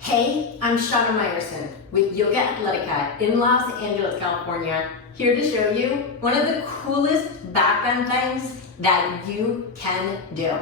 Hey, I'm Shana Meyerson with YOGAthletica in Los Angeles, California, here to show you one of the coolest backbend things that you can do.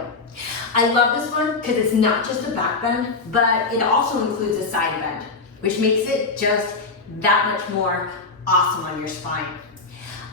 I love this one because it's not just a backbend, but it also includes a side bend, which makes it just that much more awesome on your spine.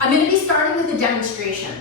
I'm going to be starting with a demonstration.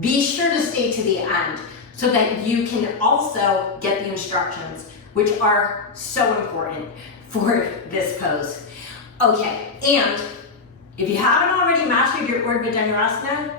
Be sure to stay to the end so that you can also get the instructions, which are so important for this pose. Okay, and if you haven't already mastered your YOGAthletica,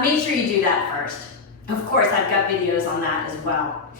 make sure you do that first. Of course, I've got videos on that as well.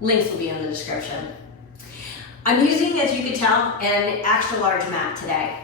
Links will be in the description. I'm using, as you can tell, an extra large mat today.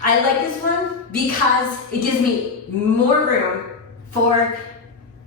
I like this one because it gives me more room for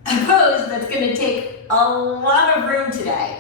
a pose that's going to take a lot of room today.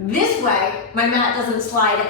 This way, my mat doesn't slide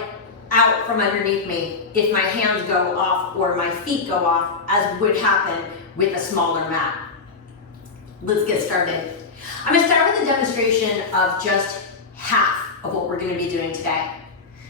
out from underneath me if my hands go off or my feet go off, as would happen with a smaller mat. Let's get started. I'm going to start with a demonstration of just half of what we're going to be doing today,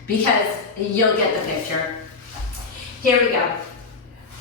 because you'll get the picture. Here we go.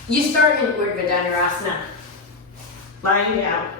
You start in YOGAthletica, lying down.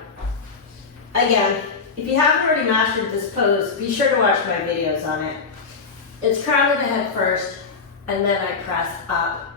Again, if you haven't already mastered this pose, be sure to watch my videos on it. It's crown of the head first, and then I press up.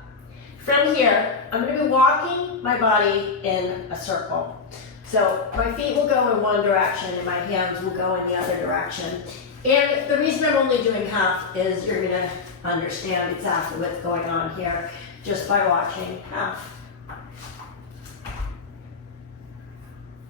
From here, I'm going to be walking my body in a circle. So my feet will go in one direction and my hands will go in the other direction. And the reason I'm only doing half is you're going to understand exactly what's going on here just by watching half.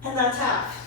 And that's half.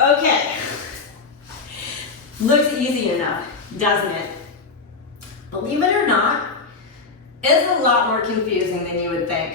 Okay. Looks easy enough, doesn't it? Believe it or not, it's a lot more confusing than you would think.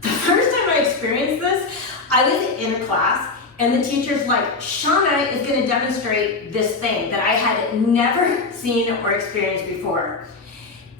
The first time I experienced this, I was in a class and the teacher's like, Shana is going to demonstrate this thing that I had never seen or experienced before.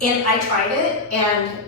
And I tried it, and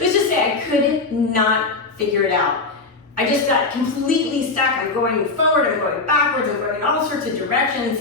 let's just say I could not figure it out. I just got completely stuck. I'm going forward, I'm going backwards, I'm going in all sorts of directions.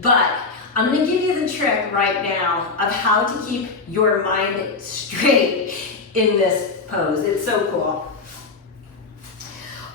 But I'm going to give you the trick right now of how to keep your mind straight in this pose. It's so cool.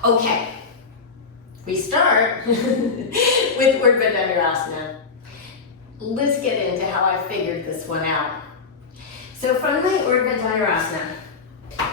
Okay, we start with YOGAthletica. Let's get into how I figured this one out. So from my YOGAthletica,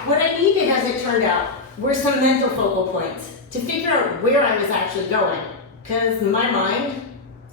what I needed, as it turned out, were some mental focal points to figure out where I was actually going, because my mind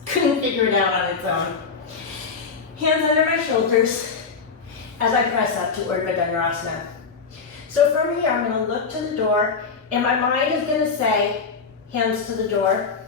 couldn't figure it out on its own. Hands under my shoulders as I press up to YOGAthletica. So from here, I'm going to look to the door, and my mind is going to say, hands to the door.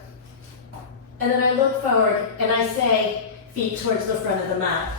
And then I look forward, and I say, feet towards the front of the mat.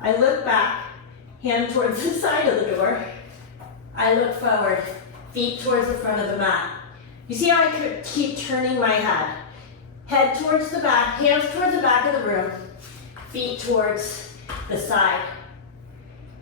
I look back, hand towards the side of the door. I look forward, feet towards the front of the mat. You see how I could keep turning my head? Head towards the back, hands towards the back of the room, feet towards the side.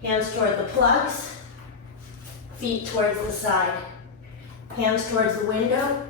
Hands toward the plugs, feet towards the side. Hands towards the window,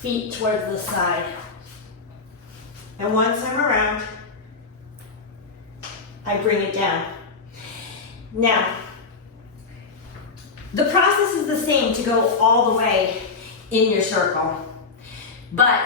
feet towards the side. And once I'm around, I bring it down. Now, the process is the same to go all the way in your circle, but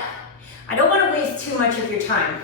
I don't want to waste too much of your time.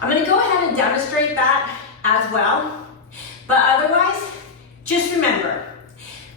I'm going to go ahead and demonstrate that as well, but otherwise, just remember,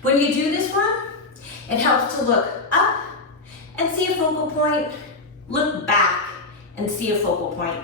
when you do this one, it helps to look up and see a focal point, look back and see a focal point.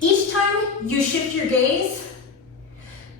Each time you shift your gaze,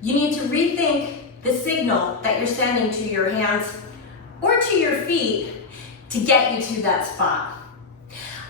you need to rethink the signal that you're sending to your hands or to your feet to get you to that spot.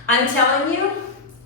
I'm telling you,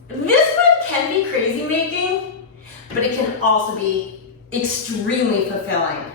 this one can be crazy making, but it can also be extremely fulfilling.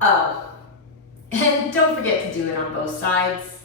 Oh, and don't forget to do it on both sides.